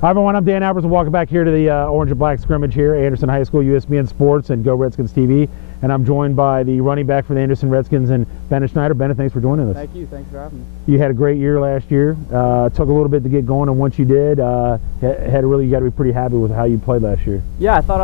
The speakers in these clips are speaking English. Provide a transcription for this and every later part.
Hi everyone, I'm Dan Albers and welcome back here to the Orange and Black Scrimmage here, Anderson High School, USBN Sports, and Go Redskins TV. And I'm joined by the running back for the Anderson Redskins and Bennett Snyder. Bennett, thanks for joining us. Thank you. Thanks for having me. You had a great year last year. Took a little bit to get going, and once you did, you got to be pretty happy with how you played last year. Yeah, I thought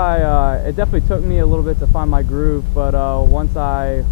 it definitely took me a little bit to find my groove, but once I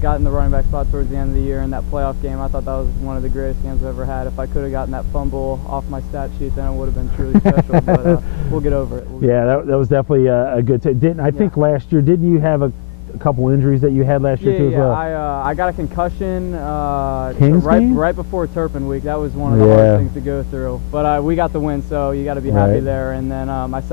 got in the running back spot towards the end of the year in that playoff game, I thought that was one of the greatest games I've ever had. If I could have gotten that fumble off my stat sheet, then it would have been truly special. But we'll get over it. That was definitely a good take. I think last year, didn't you have a couple injuries that you had last year too as well? I got a concussion game? right before Turpin week. That was one of the hard things to go through. But we got the win, so you got to be happy there. And then I sat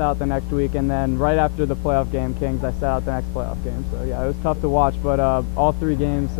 out the next week, and then right after the playoff game, Kings, I sat out the next playoff game. So yeah, it was tough to watch, but all three games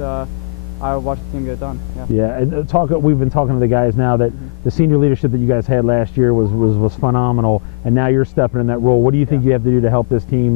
I watched the team get it done. Yeah, and we've been talking to the guys now that the senior leadership that you guys had last year was phenomenal, and now you're stepping in that role. What do you think you have to do to help this team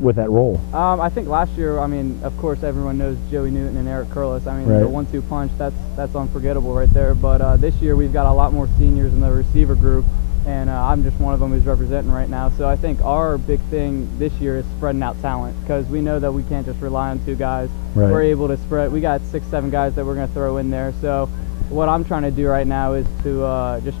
with that role? I think last year, of course, everyone knows Joey Newton and Eric Curlis. The 1-2 punch, that's unforgettable right there. But this year we've got a lot more seniors in the receiver group, and I'm just one of them who's representing right now. So I think our big thing this year is spreading out talent, because we know that we can't just rely on two guys. We're able to spread. We got 6-7 guys that we're going to throw in there. So what I'm trying to do right now is to just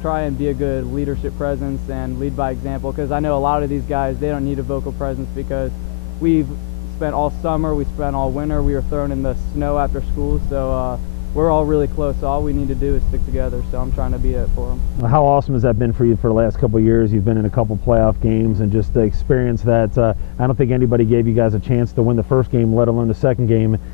try and be a good leadership presence and lead by example, because I know a lot of these guys, they don't need a vocal presence, because we've spent all summer, we spent all winter, we were thrown in the snow after school, so we're all really close. So all we need to do is stick together, so I'm trying to be it for them. Well, how awesome has that been for you for the last couple of years? You've been in a couple playoff games, and just the experience that I don't think anybody gave you guys a chance to win the first game, let alone the second game,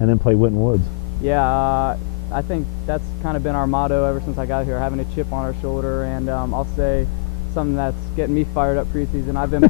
and then play Winton Woods. Yeah, I think that's kind of been our motto ever since I got here, having a chip on our shoulder. And I'll say something that's getting me fired up preseason. I've been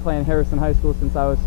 playing Harrison High School since I was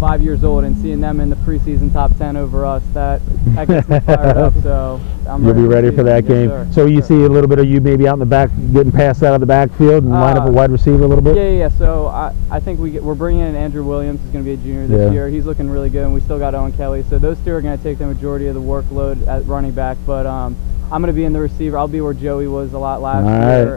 5 years old, and seeing them in the preseason top 10 over us, that gets me fired up. So you'll be ready for that game. Sir. So you see a little bit of you maybe out in the back, getting passed out of the backfield and line up a wide receiver a little bit? Yeah. So I think we're bringing in Andrew Williams, who's going to be a junior this year. He's looking really good, and we still got Owen Kelly. So those two are going to take the majority of the workload at running back. But I'm going to be in the receiver. I'll be where Joey was a lot last year.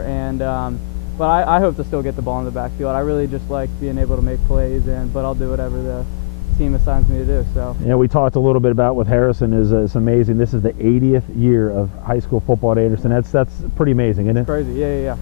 And but I hope to still get the ball in the backfield. I really just like being able to make plays, but I'll do whatever the team assigns me to do. So yeah, we talked a little bit about with Harrison. It's amazing. This is the 80th year of high school football at Anderson. That's pretty amazing, isn't it? Crazy. Yeah.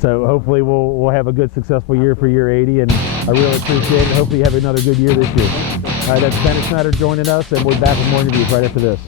So hopefully we'll have a good, successful year for year 80, and I really appreciate it. Hopefully you have another good year this year. All right, that's Bennett Snyder joining us, and we'll be back with more interviews right after this.